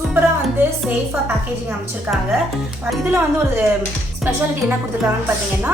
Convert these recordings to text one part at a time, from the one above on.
சூப்பராக வந்து சேஃபாக பேக்கேஜிங் அமைச்சிருக்காங்க. இதில் வந்து ஒரு ஸ்பெஷாலிட்டி என்ன கொடுத்துருக்காங்கன்னு பார்த்தீங்கன்னா,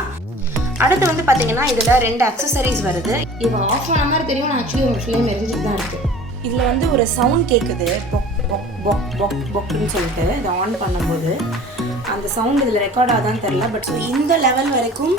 அடுத்து வந்து பார்த்தீங்கன்னா இதில் 2 அக்சசரிஸ் வருது. இப்போ ஆஃப் ஆன மாதிரி தெரியும், நான் ஆக்சுவலி ஒரு ஃப்ளேம் எரிஞ்சிட்டு தான் இருக்குது. இதில் வந்து ஒரு சவுண்ட் கேட்குது, பொக் பொக் பொக் பொக் பொக்குன்னு சொல்லிட்டு. இதை ஆன் பண்ணும்போது அந்த சவுண்ட் இதில் ரெக்கார்ட் ஆகுதான்னு தெரில. பட் ஸோ இந்த லெவல் வரைக்கும்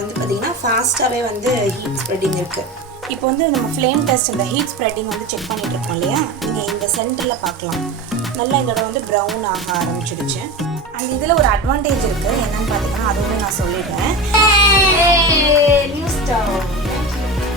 வந்து பார்த்திங்கன்னா ஃபாஸ்ட்டாகவே வந்து ஹீட் ஸ்ப்ரெட்டிங் இருக்குது. இப்போ வந்து நம்ம ஃப்ளேம் டெஸ்ட் இந்த ஹீட் ஸ்ப்ரெட்டிங் வந்து செக் பண்ணிகிட்டு இருக்கோம் இல்லையா, நீங்கள் இந்த சென்டரில் பார்க்கலாம். நல்லா இந்த இடம் வந்து ப்ரௌன் ஆக ஆரம்பிச்சிடுச்சு. அண்ட் இதில் ஒரு அட்வான்டேஜ் இருக்குது, என்னென்னு பார்த்தீங்கன்னா அது வந்து நான் சொல்லிடுறேன். New stove.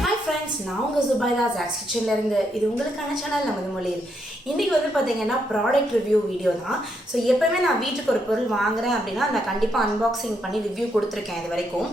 ஹாய் ஃப்ரெண்ட்ஸ், நான் உங்கள் சுபைதா ஜாக்ஸ் கிச்சன்லேருந்து. இது உங்களுக்கான சேனல் நமது மொழியில். இன்றைக்கி வந்து பார்த்தீங்கன்னா ப்ராடக்ட் ரிவ்யூ வீடியோ தான். ஸோ எப்போவுமே நான் வீட்டுக்கு ஒரு பொருள் வாங்குறேன் அப்படின்னா நான் கண்டிப்பாக அன்பாக்சிங் பண்ணி ரிவ்யூ கொடுத்துருக்கேன் இது வரைக்கும்.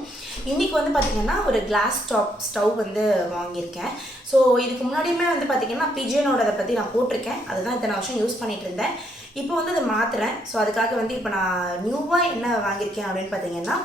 இன்றைக்கி வந்து பார்த்திங்கன்னா ஒரு கிளாஸ் டாப் ஸ்டவ் வந்து வாங்கியிருக்கேன். ஸோ இதுக்கு முன்னாடியுமே வந்து பார்த்திங்கன்னா பிஜியனோடதை பற்றி நான் போட்டிருக்கேன். அதுதான் இத்தனை வருஷம் யூஸ் பண்ணிகிட்டு இருந்தேன். இப்போ வந்து அதை மாற்றுறேன். ஸோ அதுக்காக வந்து இப்போ நான் நியூவாக என்ன வாங்கியிருக்கேன் அப்படின்னு பார்த்தீங்கன்னா,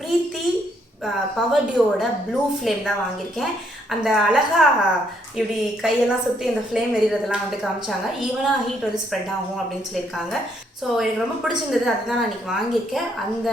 பிரீத்தி பவர் டியோட ப்ளூ ஃப்ளேம் தான் வாங்கியிருக்கேன். அந்த அழகாக இப்படி கையெல்லாம் சுற்றி அந்த ஃப்ளேம் எரிகிறதெல்லாம் வந்து காமிச்சாங்க. ஈவனாக ஹீட் வந்து ஸ்ப்ரெட் ஆகும் அப்படின்னு சொல்லியிருக்காங்க. ஸோ எனக்கு ரொம்ப பிடிச்சிருந்தது, அதுதான் நான் இன்றைக்கி வாங்கியிருக்கேன். அந்த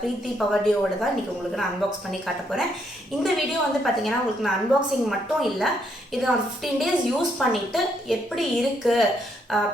பிரீத்தி பவர் டியோட தான் இன்றைக்கி உங்களுக்கு நான் அன்பாக்ஸ் பண்ணி காட்ட போகிறேன். இந்த வீடியோ வந்து பார்த்திங்கன்னா உங்களுக்கு நான் அன்பாக்சிங் மட்டும் இல்லை, இது நான் 15 days யூஸ் பண்ணிவிட்டு எப்படி இருக்குது,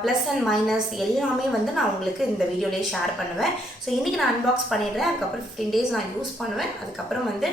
ப்ளஸ் அண்ட் மைனஸ் எல்லாமே வந்து நான் உங்களுக்கு இந்த வீடியோலேயே ஷேர் பண்ணுவேன். ஸோ இன்றைக்கி நான் அன்பாக்ஸ் பண்ணிடுறேன். அதுக்கப்புறம் 15 days நான் யூஸ் பண்ணுவேன். அதுக்கப்புறம் வந்து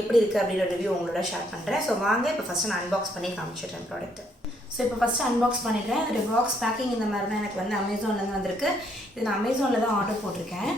எப்படி இருக்குது அப்படின்ற ரிவ்யூ உங்களோட ஷேர் பண்ணுறேன். ஸோ வாங்க இப்போ ஃபஸ்ட்டு நான் அன்பாக்ஸ் பண்ணி காமிச்சிடுறேன் ப்ராடக்ட்டு. ஸோ இப்போ ஃபஸ்ட்டு அன்பாக்ஸ் பண்ணிடுறேன். அதோடய பாக்ஸ் பேக்கிங் இந்த மாதிரி தான் எனக்கு வந்து அமேசான்லேருந்து வந்திருக்கு. இது நான் அமேசானில் தான் ஆர்டர் போட்டிருக்கேன்.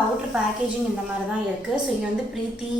அவுட்டர் பேக்கேஜிங் இந்த மாதிரி தான் இருக்குது. ஸோ இங்கே வந்து Preethi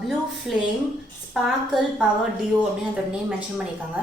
blue flame sparkle power duo அப்படின்னு அதோட நேம் மென்ஷன் பண்ணியிருக்காங்க.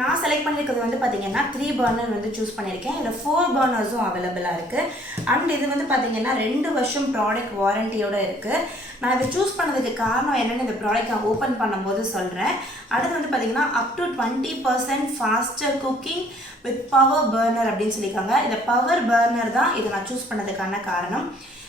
நான் செலக்ட் பண்ணியிருக்கிறது வந்து பார்த்தீங்கன்னா 3 பர்னர் வந்து சூஸ் பண்ணியிருக்கேன். இதில் 4 பர்னர்ஸும் அவைலபிளாக இருக்குது. அண்ட் இது வந்து பார்த்தீங்கன்னா 2 வருஷம் ப்ராடக்ட் வாரண்டியோடு இருக்குது. நான் இதை சூஸ் பண்ணதுக்கு காரணம் என்னென்னு இந்த ப்ராடக்ட் நான் ஓப்பன் பண்ணும்போது சொல்கிறேன். அடுத்து வந்து பார்த்தீங்கன்னா up to 20% faster cooking with power burner அப்படின்னு சொல்லியிருக்காங்க. இந்த பவர் பர்னர் தான் இதை நான் சூஸ் பண்ணதுக்கான காரணம்.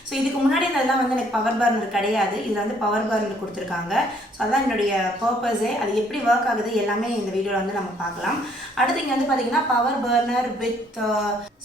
ஸோ இதுக்கு முன்னாடி இதெல்லாம் வந்து எனக்கு பவர் பர்னர் கிடையாது, இதில் வந்து பவர் பர்னர் கொடுத்துருக்காங்க. ஸோ அதான் என்னுடைய பர்பஸே. அது எப்படி ஒர்க் ஆகுது எல்லாமே இந்த வீடியோவில் வந்து நம்ம பார்க்கலாம். அடுத்து இங்கே வந்து பார்த்தீங்கன்னா power burner with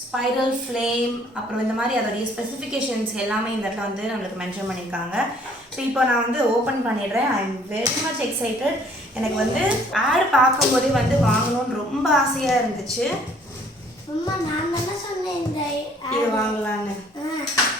spiral flame, அப்புறம் இந்த மாதிரி அதோடைய ஸ்பெசிஃபிகேஷன்ஸ் எல்லாமே இந்த இடத்துல வந்து நம்மளுக்கு மென்ஷன் பண்ணியிருக்காங்க. ஸோ இப்போ நான் வந்து ஓப்பன் பண்ணிடுறேன். I am very much excited. எனக்கு வந்து ஆட் பார்க்கும்போதே வந்து வாங்கணும்னு ரொம்ப ஆசையாக இருந்துச்சு. இது வாங்கலான்னு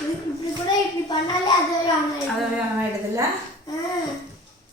இப்படி கூட இப்படி பண்ணாலே அதுவே ஆயிடுதுல்ல.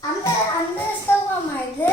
அந்த ஸ்டவ் இது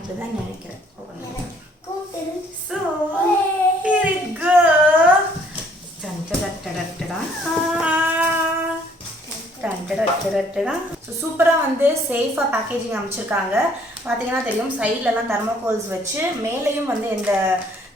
அதுதான் நினைக்கிறேன். So here it goes. சூப்பராக வந்து சேஃபாக பேக்கேஜிங் அமைச்சிருக்காங்க. பார்த்தீங்கன்னா தெரியும், சைட்லலாம் தெர்மோகோல்ஸ் வச்சு மேலேயும் வந்து இந்த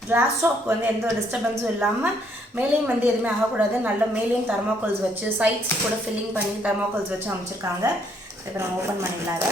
கிளாஸ் டாப் வந்து எந்த ஒரு டிஸ்டர்பன்ஸும் இல்லாமல் மேலேயும் வந்து எதுவுமே ஆகக்கூடாது. நல்ல மேலேயும் தெர்மோகோல்ஸ் வச்சு சைட்ஸ் கூட ஃபில்லிங் பண்ணி தெர்மோகோல்ஸ் வச்சு அமைச்சிருக்காங்க. இப்போ நம்ம ஓப்பன் பண்ணிடலாம் அதை.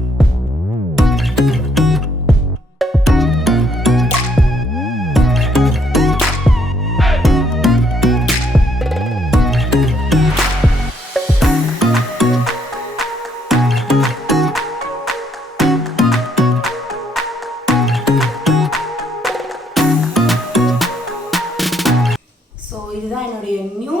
இதுதான் என்னுடைய new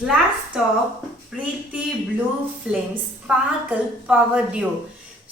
glass top Preethi blue flame sparkle power duo.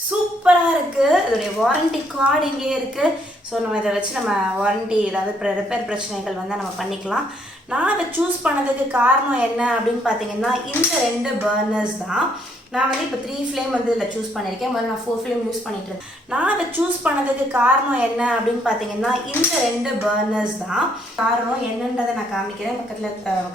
சூப்பராக இருக்குது. இதோடைய வாரண்டி கார்டு இங்கே இருக்குது. ஸோ நம்ம இதை வச்சு நம்ம வாரண்டி ஏதாவது ரிப்பேர் பிரச்சனைகள் வந்தால் நம்ம பண்ணிக்கலாம். நான் அதை சூஸ் பண்ணதுக்கு காரணம் என்ன அப்படின்னு பார்த்தீங்கன்னா இந்த 2 பர்னர்ஸ் தான். நான் வந்து இப்போ 3 ஃப்ளேம் வந்து இதில் சூஸ் பண்ணியிருக்கேன். முதல்ல நான் 4 ஃப்ளேம் யூஸ் பண்ணிட்டு இருந்தேன். நான் அதை சூஸ் பண்ணதுக்கு காரணம் என்ன அப்படின்னு பார்த்தீங்கன்னா இந்த 2 பர்னர்ஸ் தான் காரணம். என்னன்றதை நான் காமிக்கிறேன், பக்கத்தில்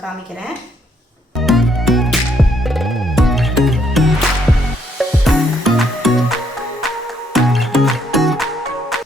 காமிக்கிறேன்.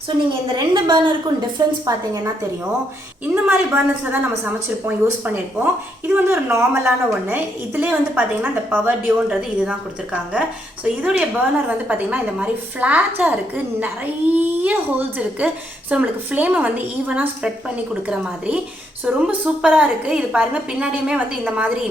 ஸோ நீங்கள் இந்த 2 பர்னருக்கும் டிஃப்ரென்ஸ் பார்த்தீங்கன்னா தெரியும். இந்த மாதிரி பர்னர்ஸில் தான் நம்ம சமைச்சிருப்போம், யூஸ் பண்ணியிருப்போம். இது வந்து ஒரு நார்மலான ஒன்று. இதிலே வந்து பார்த்தீங்கன்னா இந்த பவர் டியோன்றது இதுதான் கொடுத்துருக்காங்க. ஸோ இதோடைய பர்னர் வந்து பார்த்தீங்கன்னா இந்த மாதிரி ஃப்ளாட்டாக இருக்குது, நிறைய ஹோல்ஸ் இருக்குது. ஸோ நம்மளுக்கு ஃப்ளேமை வந்து ஈவனாக ஸ்ப்ரெட் பண்ணி கொடுக்குற மாதிரி. ஸோ ரொம்ப சூப்பராக இருக்குது. இது பாருங்கள், பின்னாடியுமே வந்து இந்த மாதிரி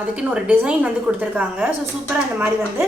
அதுக்குன்னு ஒரு டிசைன் வந்து கொடுத்துருக்காங்க. ஸோ சூப்பராக இந்த மாதிரி வந்து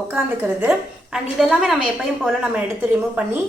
உட்காந்துக்கிறது. அண்ட் இதெல்லாமே நம்ம எப்பயும் போல் நம்ம எடுத்து ரிமூவ் பண்ணி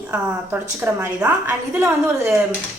தொடச்சிக்கிற மாதிரி தான். அண்ட் இதில் வந்து ஒரு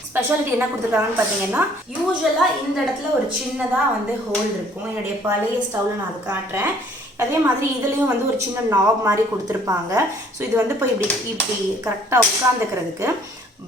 ஸ்பெஷாலிட்டி என்ன கொடுத்துருக்காங்கன்னு பார்த்தீங்கன்னா, யூஸ்வலாக இந்த இடத்துல ஒரு சின்னதாக வந்து ஹோல் இருக்கும். என்னுடைய பழைய ஸ்டவ்வில் நான் அது காட்டுறேன். அதே மாதிரி இதுலேயும் வந்து ஒரு சின்ன நாப் மாதிரி கொடுத்துருப்பாங்க. ஸோ இது வந்து இப்போ இப்படி கரெக்டாக உட்காந்துக்கிறதுக்கு.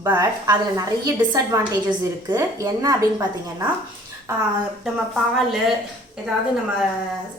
பட் அதில் நிறைய டிஸ்அட்வான்டேஜஸ் இருக்குது. என்ன அப்படின்னு பார்த்தீங்கன்னா, நம்ம பால் ஏதாவது நம்ம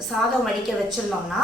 சாதம் வடிக்க வச்சிருந்தோம்னா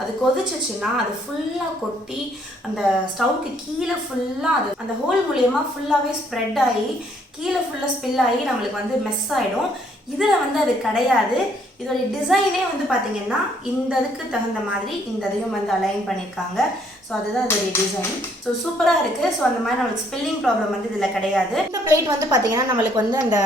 அது கொதிச்சிச்சுன்னா அது ஃபுல்லாக கொட்டி அந்த ஸ்டவ்வுக்கு கீழே ஃபுல்லாக அது அந்த ஹோல் மூலியமாக ஃபுல்லாகவே ஸ்ப்ரெட் ஆகி கீழே ஃபுல்லாக ஸ்பில் ஆகி நம்மளுக்கு வந்து மெஸ் ஆகிடும். இதில் வந்து அது கிடையாது. இதோடைய டிசைனே வந்து பார்த்தீங்கன்னா இந்த இதுக்கு தகுந்த மாதிரி இந்த இதையும் வந்து அலைன் பண்ணியிருக்காங்க. ஸோ அதுதான் இதோடைய டிசைன். ஸோ சூப்பராக இருக்குது. ஸோ அந்த மாதிரி நம்மளுக்கு ஸ்பில்லிங் ப்ராப்ளம் வந்து இதில் கிடையாது. இந்த பிளேட் வந்து பார்த்தீங்கன்னா நம்மளுக்கு வந்து அந்த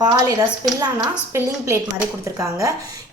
பால் ஏதாவது ஸ்பில் ஆனால் ஸ்பில்லிங் பிளேட் மாதிரி கொடுத்துருக்காங்க.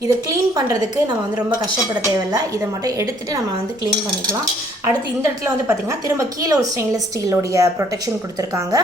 இதை க்ளீன் பண்ணுறதுக்கு நம்ம வந்து ரொம்ப கஷ்டப்பட தேவையில்லை. இதை மட்டும் எடுத்துகிட்டு நம்ம வந்து க்ளீன் பண்ணிக்கலாம். அடுத்து இந்த இடத்துல வந்து பார்த்திங்கன்னா திரும்ப கீழே ஒரு ஸ்டெயின்லெஸ் ஸ்டீலோடைய ப்ரொடெக்ஷன் கொடுத்துருக்காங்க.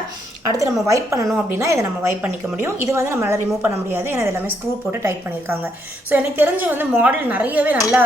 அடுத்து நம்ம வைப் பண்ணணும் அப்படின்னா இதை நம்ம வைப் பண்ணிக்க முடியும். இது வந்து நம்மளால் ரிமூவ் பண்ண முடியாது, ஏன்னா எல்லாமே ஸ்க்ரூ போட்டு டைட் பண்ணியிருக்காங்க. ஸோ எனக்கு தெரிஞ்சு வந்து மாடல் நிறையவே நல்லா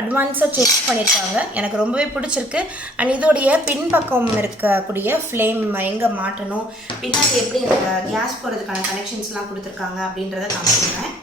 அட்வான்ஸாக செக் பண்ணியிருக்காங்க. எனக்கு ரொம்பவே பிடிச்சிருக்கு. அண்ட் இதோடைய பின்பக்கம் இருக்கக்கூடிய ஃப்ளேம் எங்கே மாட்டணும், பின்னாடி எப்படி இந்த கேஸ் போகிறதுக்கான கனெக்ஷன்ஸ்லாம் கொடுத்துருக்காங்க அப்படின்றத காமிக்கிறேன்.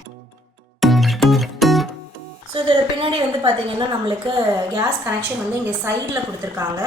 ஸோ இதோட பின்னாடி வந்து பார்த்திங்கன்னா நம்மளுக்கு கேஸ் கனெக்ஷன் வந்து இங்கே சைடில் கொடுத்துருக்காங்க.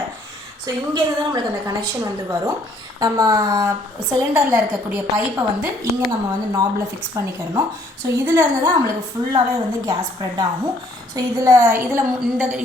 ஸோ இங்கேருந்து தான் நம்மளுக்கு அந்த கனெக்ஷன் வந்து வரும். நம்ம சிலிண்டரில் இருக்கக்கூடிய பைப்பை வந்து இங்கே நம்ம வந்து நாபில் ஃபிக்ஸ் பண்ணிக்கிறணும். ஸோ இதிலேருந்து தான் நம்மளுக்கு ஃபுல்லாகவே வந்து கேஸ் ஸ்ப்ரெட் ஆகும். ஸோ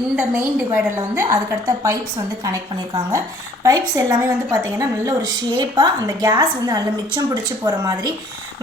இந்த மெயின் டிவைடரில் வந்து அதுக்கடுத்த பைப்ஸ் வந்து கனெக்ட் பண்ணியிருக்காங்க. பைப்ஸ் எல்லாமே வந்து பார்த்திங்கன்னா நல்ல ஒரு ஷேப்பாக அந்த கேஸ் வந்து நல்ல மிச்சம் பிடிச்சி போகிற மாதிரி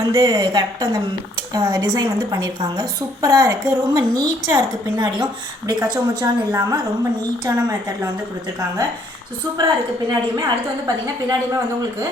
வந்து கரெக்டாக அந்த டிசைன் வந்து பண்ணியிருக்காங்க. சூப்பராக இருக்குது, ரொம்ப நீட்டாக இருக்குது. பின்னாடியும் அப்படி கச்சமுச்சான்னு இல்லாமல் ரொம்ப நீட்டான மெத்தடில் வந்து கொடுத்துருக்காங்க. ஸோ சூப்பராக இருக்குது பின்னாடியுமே. அடுத்து வந்து பார்த்திங்கன்னா பின்னாடியுமே வந்து உங்களுக்கு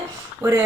ஒரு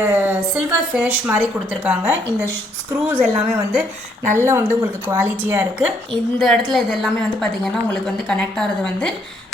சில்வர் ஃபினிஷ் மாதிரி கொடுத்துருக்காங்க. இந்த ஸ்க்ரூஸ் எல்லாமே வந்து நல்லா வந்து உங்களுக்கு குவாலிட்டியாக இருக்குது. இந்த இடத்துல இது எல்லாமே வந்து பார்த்திங்கன்னா உங்களுக்கு வந்து கனெக்ட் ஆகிறது வந்து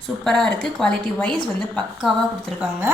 சூப்பராக இருக்குது. குவாலிட்டி வைஸ் வந்து பக்காவாக கொடுத்துருக்காங்க.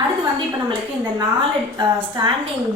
அடுத்து வந்து இப்போ நம்மளுக்கு இந்த 4 ஸ்டாண்டிங்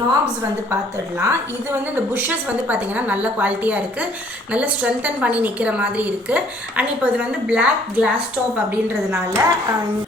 நாப்ஸ் வந்து பார்த்துடலாம். இது வந்து இந்த புஷ்ஷஸ் வந்து பார்த்திங்கன்னா நல்ல குவாலிட்டியாக இருக்குது, நல்ல ஸ்ட்ரென்தன் பண்ணி நிற்கிற மாதிரி இருக்குது. அண்ட் இப்போ இது வந்து பிளாக் கிளாஸ் டாப் அப்படின்றதுனால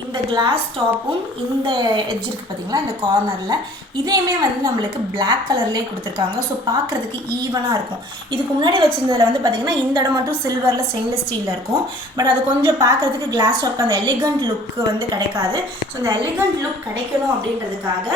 இந்த கிளாஸ் டாப்பும் இந்த எட்ஜ் இருக்குது பார்த்திங்களா, இந்த கார்னரில் இதையுமே வந்து நம்மளுக்கு பிளாக் கலர்லேயே கொடுத்துருக்காங்க. ஸோ பார்க்குறதுக்கு ஈவனாக இருக்கும். இதுக்கு முன்னாடி வச்சுருந்ததில் வந்து பார்த்திங்கன்னா இந்த இடம் மட்டும் சில்வரில் ஸ்டெயின்லெஸ் ஸ்டீலில் இருக்கும். பட் அது கொஞ்சம் பார்க்குறதுக்கு கிளாஸ் டாப்க்கு அந்த எலிகண்ட் லுக்கு வந்து கிடைக்காது. ஸோ இந்த எலிகண்ட் லுக் கிடைக்கணும் அப்படின்றதுக்காக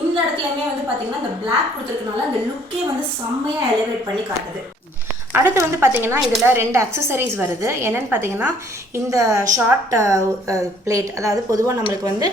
இந்த இடத்துலையுமே வந்து பார்த்திங்கன்னா இந்த பிளாக் கொடுத்துருக்கனால அந்த லுக்கே வந்து செம்மையாக எலிவேட் பண்ணி காட்டுது. அடுத்து வந்து பார்த்திங்கன்னா இதில் 2 அக்சசரிஸ் வருது. என்னென்னு பார்த்தீங்கன்னா இந்த ஷார்ட் பிளேட், அதாவது பொதுவாக நம்மளுக்கு வந்து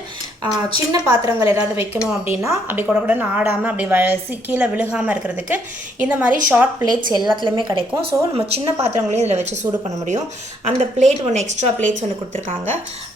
சின்ன பாத்திரங்கள் ஏதாவது வைக்கணும் அப்படின்னா அப்படி கூடன்னு ஆடாமல் அப்படி கீழே விழுகாமல் இருக்கிறதுக்கு இந்த மாதிரி ஷார்ட் பிளேட்ஸ் எல்லாத்துலேயுமே கிடைக்கும். ஸோ நம்ம சின்ன பாத்திரங்களையும் இதில் வச்சு சூடு பண்ண முடியும். அந்த பிளேட் ஒன்று எக்ஸ்ட்ரா பிளேட்ஸ் ஒன்று கொடுத்துருக்காங்க.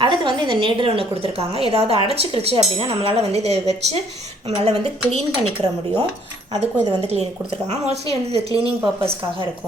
அடுத்து வந்து இந்த நீடில் ஒன்று கொடுத்துருக்காங்க. ஏதாவது அடைச்சிக்கிடுச்சு அப்படின்னா நம்மளால் வந்து இதை வச்சு நம்மளால் வந்து க்ளீன் பண்ணிக்கிற முடியும். அதுக்கும் இது வந்து க்ளீன் கொடுத்துருக்காங்க. மோஸ்ட்லி வந்து இது க்ளீனிங் பர்பஸ்க்காக இருக்கும்.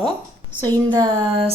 ஸோ இந்த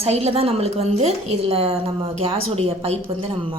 சைடில் தான் நம்மளுக்கு வந்து இதில் நம்ம கேஸோடைய பைப் வந்து நம்ம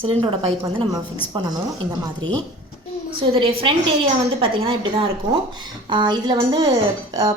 சிலிண்டரோட பைப் வந்து நம்ம ஃபிக்ஸ் பண்ணணும் இந்த மாதிரி. ஸோ இதோடைய ஃப்ரண்ட் ஏரியா வந்து பார்த்திங்கன்னா இப்படி தான் இருக்கும். இதில் வந்து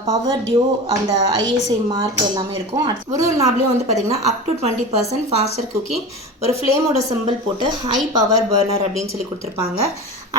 பவர் டியூ அந்த ஐஎஸ்ஐ மார்க் எல்லாமே இருக்கும். ஒரு நாப்லேயும் வந்து பார்த்திங்கன்னா அப் டு 20% ஃபாஸ்டர் குக்கிங், ஒரு ஃப்ளேமோட சிம்பிள் போட்டு ஹை பவர் பர்னர் அப்படின்னு சொல்லி கொடுத்துருப்பாங்க.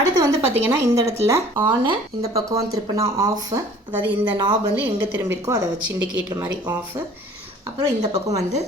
அடுத்து வந்து பார்த்திங்கன்னா இந்த இடத்துல ஆனு, இந்த பக்கம் திருப்பினா ஆஃபு, அதாவது இந்த நாப் வந்து எங்கே திரும்பியிருக்கோ அதை வச்சு இண்டிகேட்டர் மாதிரி ஆஃபு, அப்புறம் இந்த பக்கம் வந்து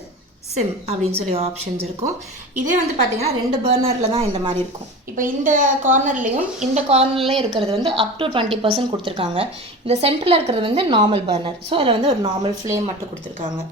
சிம் அப்படின்னு சொல்லி ஆப்ஷன்ஸ் இருக்கும். இதே வந்து பார்த்திங்கன்னா 2 பர்னரில் தான் இந்த மாதிரி இருக்கும். இப்போ இந்த கார்னர்லேயும் இந்த கார்னர்லேயும் இருக்கிறது வந்து அப் டு 20% கொடுத்துருக்காங்க. இந்த சென்டரில் இருக்கிறது வந்து நார்மல் பர்னர். ஸோ அதில் வந்து ஒரு நார்மல் ஃப்ளேம் மட்டும் கொடுத்துருக்காங்க.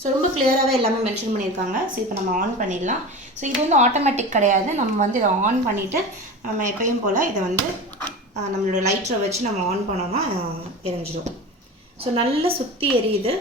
ஸோ ரொம்ப கிளியராகவே எல்லாமே மென்ஷன் பண்ணியிருக்காங்க. ஸோ இப்போ நம்ம ஆன் பண்ணிடலாம். ஸோ இது வந்து ஆட்டோமேட்டிக் கிடையாது. நம்ம வந்து இதை ஆன் பண்ணிவிட்டு நம்ம எப்பயும் போல் இதை வந்து நம்மளோட லைட்டரை வச்சு நம்ம ஆன் பண்ணோம்னா எரிஞ்சிடும். ஸோ நல்லா சுற்றி எரியுது.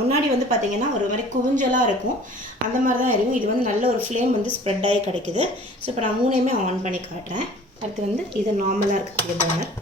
முன்னாடி வந்து பார்த்திங்கன்னா ஒரு மாதிரி குவிஞ்சலாக இருக்கும், அந்த மாதிரி தான் எரியும். இது வந்து நல்ல ஒரு ஃப்ளேம் வந்து ஸ்ப்ரெட் ஆகி கிடைக்குது. ஸோ இப்போ நான் 3யுமே ஆன் பண்ணி காட்டுறேன். அடுத்து வந்து இது நார்மலாக இருக்கக்கூடிய பர்னர்.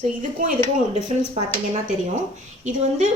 ஸோ இதுக்கும் உங்களுக்கு டிஃப்ரென்ஸ் பார்த்தீங்கன்னா தெரியும். இது வந்து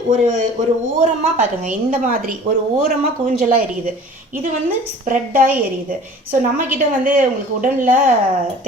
ஒரு ஓரமாக பாருங்க, இந்த மாதிரி ஒரு ஓரமாக குவிஞ்சலாக எரியுது. இது வந்து ஸ்ப்ரெட்டாகி எரியுது. ஸோ நம்மக்கிட்ட வந்து உங்களுக்கு உடனில்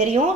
தெரியும்,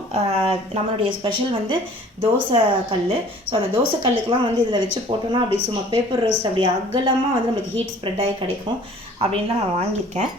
நம்மளுடைய ஸ்பெஷல் வந்து தோசை கல். ஸோ அந்த தோசை கல்லுக்கெலாம் வந்து இதில் வச்சு போட்டோன்னா அப்படி சும்மா பேப்பர் ரோஸ்ட் அப்படி அகலமாக வந்து நம்மளுக்கு ஹீட் ஸ்ப்ரெட் ஆகி கிடைக்கும் அப்படின்னு தான் நான் வாங்கியிருக்கேன்.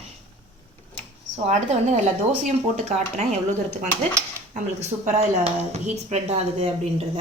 ஸோ அடுத்து வந்து இதில் தோசையும் போட்டு காட்டுறேன் எவ்வளோ தூரத்துக்கு வந்து நம்மளுக்கு சூப்பராக இதில் ஹீட் ஸ்ப்ரெட் ஆகுது அப்படின்றத.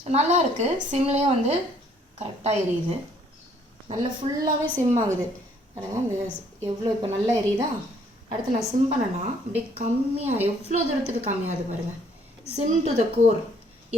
ஸோ நல்லா இருக்குது. சிம்லேயும் வந்து கரெக்டாக எரியுது. நல்லா ஃபுல்லாகவே சிம் ஆகுது பாருங்க. இந்த எவ்வளோ இப்போ நல்லா எரியுதா. அடுத்து நான் சிம் பண்ணேன்னா அப்படி கம்மியாக எவ்வளோ தூரத்துக்கு கம்மியாகுது பாருங்கள். Sim to the core.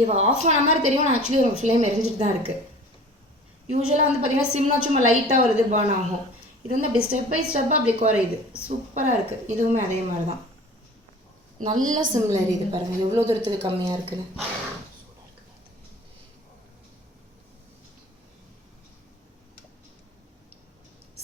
இதை ஆஃப் ஆன மாதிரி தெரியும், நான் ஆக்சுவலி உங்கள் ஃப்ளேம் எரிஞ்சிட்டு தான் இருக்குது. யூஸ்வலாக வந்து பார்த்திங்கன்னா சிம்னா சும்மா லைட்டாக வருது, பர்ன் ஆகும். இது வந்து அப்படி ஸ்டெப் பை ஸ்டெப்பாக அப்படி குறையுது. சூப்பராக இருக்குது. இதுவுமே அதே மாதிரி தான் நல்ல சிம்மில் எரியுது பாருங்கள் எவ்வளோ தூரத்துக்கு கம்மியாக இருக்குன்னு.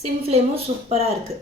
சிம் ஃப்ளேமும் சூப்பராக இருக்குது.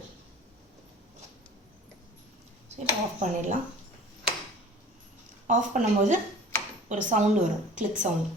ஸோ இப்போ ஆஃப் பண்ணிடலாம். ஆஃப் பண்ணும்போது ஒரு சவுண்டு வரும், கிளிக் சவுண்டு.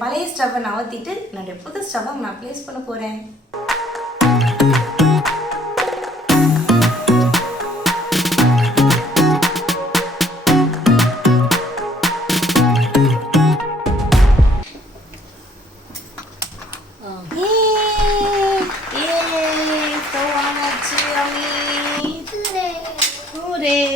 பழைய ஸ்டவ்வை நவத்திட்டு என்னுடைய புது ஸ்டவ்வை நான் ப்ளேஸ் பண்ண போகிறேன்.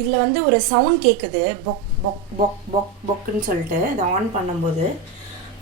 இதில் வந்து ஒரு சவுண்ட் கேட்குது, பொக் பொக் பொக் பொக் பொக்குன்னு சொல்லிட்டு. இதை ஆன் பண்ணும்போது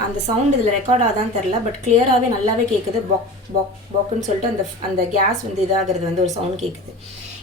அந்த சவுண்ட் இதில் ரெக்கார்ட் ஆகுதான்னு தெரில, பட் கிளியராகவே நல்லாவே கேட்குது. பொக் பொக் பொக்குன்னு சொல்லிட்டு அந்த கேஸ் வந்து இதாகிறது வந்து ஒரு சவுண்ட் கேட்குது.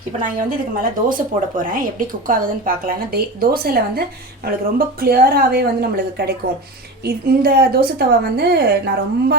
இப்போ நான் இங்கே வந்து இதுக்கு மேலே தோசை போட போகிறேன். எப்படி குக் ஆகுதுன்னு பார்க்கலாம். ஏன்னா தோசையில் வந்து நம்மளுக்கு ரொம்ப கிளியராகவே வந்து நம்மளுக்கு கிடைக்கும். இந்த தோசை தவா வந்து நான் ரொம்ப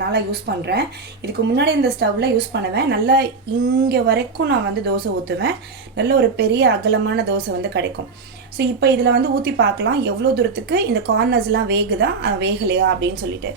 நாளாக யூஸ் பண்ணுறேன். இதுக்கு முன்னாடி இந்த ஸ்டவ்வில் யூஸ் பண்ணுவேன். நல்லா இங்கே வரைக்கும் நான் வந்து தோசை ஊற்றுவேன். நல்ல ஒரு பெரிய அகலமான தோசை வந்து கிடைக்கும். ஸோ இப்போ இதில் வந்து ஊற்றி பார்க்கலாம் எவ்வளோ தூரத்துக்கு இந்த கார்னர்ஸ்லாம் வேகுதா வேகலையா அப்படின்னு சொல்லிட்டு.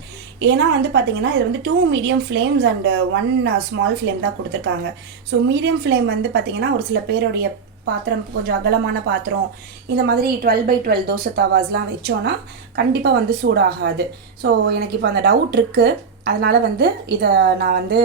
ஏன்னா வந்து பார்த்தீங்கன்னா இது வந்து 2 medium flames and 1 small flame தான் கொடுத்துருக்காங்க. ஸோ மீடியம் ஃப்ளேம் வந்து பார்த்தீங்கன்னா ஒரு சில பேருடைய பாத்திரம் கொஞ்சம் அகலமான பாத்திரம், இந்த மாதிரி 12x12 தோசை தவாஸ்லாம் வச்சோன்னா கண்டிப்பாக வந்து சூடாகாது. ஸோ எனக்கு இப்போ அந்த டவுட் இருக்குது. அதனால் வந்து இதை நான் வந்து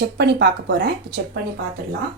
செக் பண்ணி பார்க்க போகிறேன். செக் பண்ணி பார்த்துடலாம்.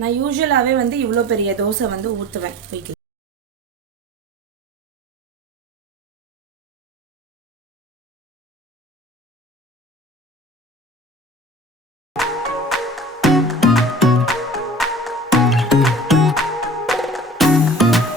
நான் யூஸ்வலாகவே வந்து இவ்வளோ பெரிய தோசை வந்து ஊற்றுவேன் வீட்டில்.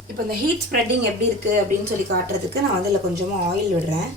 இப்போ இந்த ஹீட் ஸ்ப்ரெட்டிங் எப்படி இருக்குது அப்படின்னு சொல்லி காட்டுறதுக்கு நான் வந்து இதில் கொஞ்சமாக ஆயில் விடுறேன்.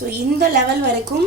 ஸோ இந்த லெவல் வரைக்கும்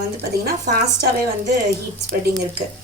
வந்து பார்த்திங்கன்னா ஃபாஸ்ட்டாகவே வந்து ஹீட் ஸ்ப்ரெட்டிங் இருக்குது.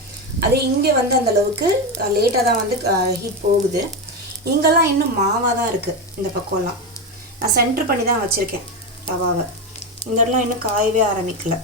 அதே இங்கே வந்து அந்தளவுக்கு லேட்டாக தான் வந்து ஹீட் போகுது. இங்கெல்லாம் இன்னும் மாவாக தான் இருக்குது. இந்த பக்கம்லாம் நான் சென்டர் பண்ணி தான் வச்சுருக்கேன் தவாவை. இந்த இடம்லாம் இன்னும் காயவே ஆரம்பிக்கலை.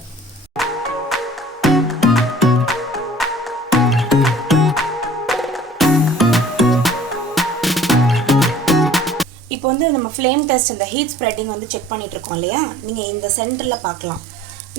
இப்போ வந்து நம்ம ஃப்ளேம் டெஸ்ட் இந்த ஹீட் ஸ்ப்ரெட்டிங் வந்து செக் பண்ணிகிட்ருக்கோம் இல்லையா. நீங்கள் இந்த சென்டரில் பார்க்கலாம்.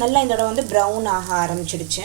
நல்லா இந்த இடம் வந்து ப்ரௌன் ஆக ஆரம்பிச்சிடுச்சு.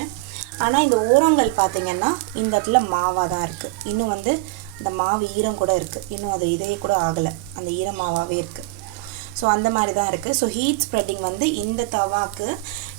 ஆனால் இந்த ஓரங்கள் பார்த்திங்கன்னா இந்த இடத்துல மாவாக தான் இருக்குது. இன்னும் வந்து இந்த மாவு ஈரம் கூட இருக்குது. இன்னும் அது இதே கூட ஆகலை, அந்த ஈரம் மாவாகவே இருக்குது. ஸோ அந்த மாதிரி தான் இருக்குது. ஸோ ஹீட் ஸ்ப்ரெட்டிங் வந்து இந்த தவாக்கு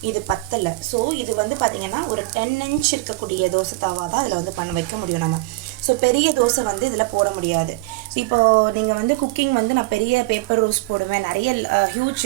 இது பத்தலை. ஸோ இது வந்து பார்த்திங்கன்னா ஒரு 10 இன்ச் இருக்கக்கூடிய தோசை தவா தான் இதில் வந்து பண்ண வைக்க முடியும் நம்ம. ஸோ பெரிய தோசை வந்து இதில் போட முடியாது. ஸோ இப்போது நீங்கள் வந்து குக்கிங் வந்து நான் பெரிய பேப்பர் ரோஸ் போடுவேன், நிறைய ஹியூஜ்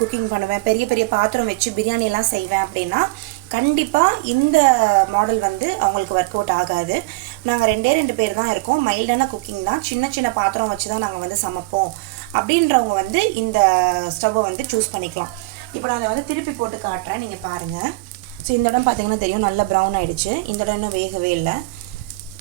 குக்கிங் பண்ணுவேன், பெரிய பெரிய பாத்திரம் வச்சு பிரியாணியெல்லாம் செய்வேன் அப்படின்னா கண்டிப்பாக இந்த மாடல் வந்து அவங்களுக்கு ஒர்க் அவுட் ஆகாது. நாங்கள் 2 பேர் தான் இருக்கோம், மைல்டான குக்கிங் தான், சின்ன சின்ன பாத்திரம் வச்சு தான் நாங்கள் வந்து சமைப்போம் அப்படின்றவங்க வந்து இந்த ஸ்டவ்வை வந்து சூஸ் பண்ணிக்கலாம். இப்போ நான் அதை வந்து திருப்பி போட்டு காட்டுறேன், நீங்கள் பாருங்கள். ஸோ இந்த இடம் பார்த்திங்கன்னா தெரியும், நல்லா ப்ரௌன் ஆகிடுச்சு. இந்த இடம் இன்னும் வேகவே இல்லை.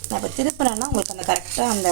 நான் இப்போ திருப்பினேன்னா உங்களுக்கு அந்த கரெக்டாக அந்த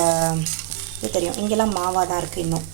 இது தெரியும். இங்கெல்லாம் மாவாக தான் இருக்குது, இன்னும்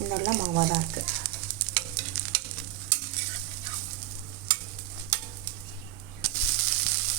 இந்த இடம்லாம் மாவாக தான் இருக்குது.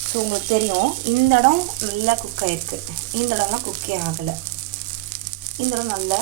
ஸோ உங்களுக்கு தெரியும் இந்த இடம் நல்லா குக் ஆகிருக்கு, இந்த இடம்லாம் குக்கே ஆகலை, இந்த இடம் நல்லா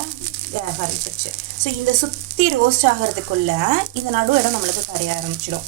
ஆரம்பிச்சிருச்சு. ஸோ இந்த சுற்றி ரோஸ்ட் ஆகிறதுக்குள்ளே இந்த நடு இடம் நம்மளுக்கு கரைய ஆரம்பிச்சிடும்.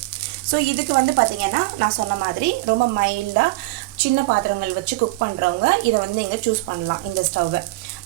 ஸோ இதுக்கு வந்து பார்த்திங்கன்னா நான் சொன்ன மாதிரி ரொம்ப மைல்டாக சின்ன பாத்திரங்கள் வச்சு குக் பண்ணுறவங்க இதை வந்து இங்கே சூஸ் பண்ணலாம் இந்த ஸ்டவ்வை.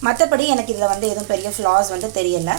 மற்றபடி எனக்கு இதில் வந்து எதுவும் பெரிய ஃப்ளாஸ் வந்து தெரியலை.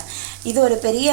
இது ஒரு பெரிய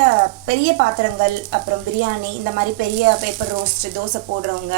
பெரிய பாத்திரங்கள், அப்புறம் பிரியாணி, இந்த மாதிரி பெரிய பேப்பர் ரோஸ்ட் தோசை போடுறவங்க,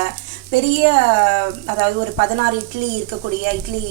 பெரிய அதாவது ஒரு 16 இட்லி இருக்கக்கூடிய இட்லி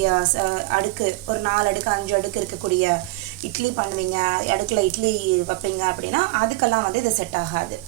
அடுக்கு, ஒரு 4 அடுக்கு 5 அடுக்கு இருக்கக்கூடிய இட்லி பண்ணுவீங்க, அடுக்கில் இட்லி வைப்பீங்க அப்படின்னா அதுக்கெல்லாம் வந்து இது செட் ஆகாது.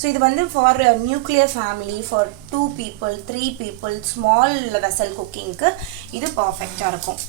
ஸோ இது வந்து for nuclear family, for 2 people 3 people small vessel குக்கிங்க்கு இது பர்ஃபெக்டாக இருக்கும்.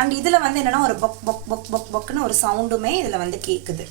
அண்ட் இதில் வந்து என்னென்னா ஒரு பொக் பொக் பொக் பொக் பொக்குன்னு ஒரு சவுண்டுமே இதில் வந்து கேட்குது.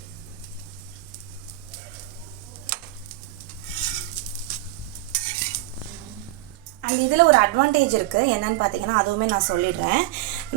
அண்ட் இதில் ஒரு அட்வான்டேஜ் இருக்குது, என்னன்னு பார்த்தீங்கன்னா அதுவுமே நான் சொல்லிடுறேன்.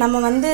நம்ம வந்து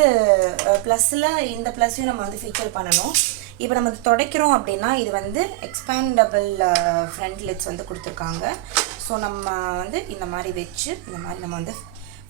ப்ளஸில் இந்த ப்ளஸ்ஸையும் நம்ம வந்து ஃபீச்சர் பண்ணணும். இப்போ நம்ம துடைக்கிறோம் அப்படின்னா இது வந்து எக்ஸ்பேண்டபிள் ஃப்ரண்ட் லிட்ஸ் வந்து கொடுத்துருக்காங்க. ஸோ நம்ம வந்து இந்த மாதிரி வச்சு இந்த மாதிரி நம்ம வந்து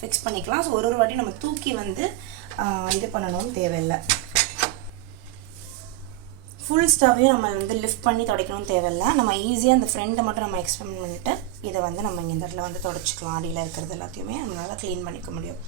ஃபிக்ஸ் பண்ணிக்கலாம். ஸோ ஒரு வாட்டி நம்ம தூக்கி வந்து இது பண்ணணும்னு தேவையில்லை. ஃபுல் ஸ்டவ்வையும் நம்ம வந்து லிஃப்ட் பண்ணி துடைக்கணும்னு தேவையில்லை. நம்ம ஈஸியாக அந்த ஃப்ரெண்டை மட்டும் நம்ம எக்ஸ்பெண்ட் பண்ணிவிட்டு இதை வந்து நம்ம இந்த இடத்துல வந்து துடைச்சிக்கலாம். அடியில் இருக்கிறது எல்லாத்தையுமே நம்மளால் க்ளீன் பண்ணிக்க முடியும்.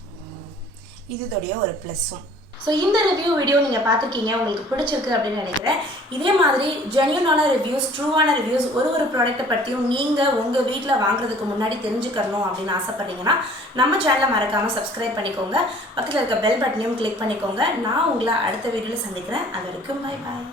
இதோடைய ஒரு ப்ளஸ்ஸும். ஸோ இந்த ரிவ்யூ வீடியோ நீங்கள் பார்த்துருக்கீங்க, உங்களுக்கு பிடிச்சிருக்கு அப்படின்னு நினைக்கிறேன். இதே மாதிரி ஜென்யூனான ரிவ்யூஸ், ட்ரூவான ரிவ்யூஸ் ஒரு ப்ராடக்ட்டை பற்றியும் நீங்கள் உங்கள் வீட்டில் வாங்குறதுக்கு முன்னாடி தெரிஞ்சுக்கணும் அப்படின்னு ஆசைப்பட்டீங்கன்னா நம்ம சேனலை மறக்காமல் சப்ஸ்கிரைப் பண்ணிக்கோங்க. பக்கத்தில் இருக்க பெல் பட்டனையும் கிளிக் பண்ணிக்கோங்க. நான் உங்களை அடுத்த வீடியோவில் சந்திக்கிறேன். அது வரைக்கும் பை பாய்.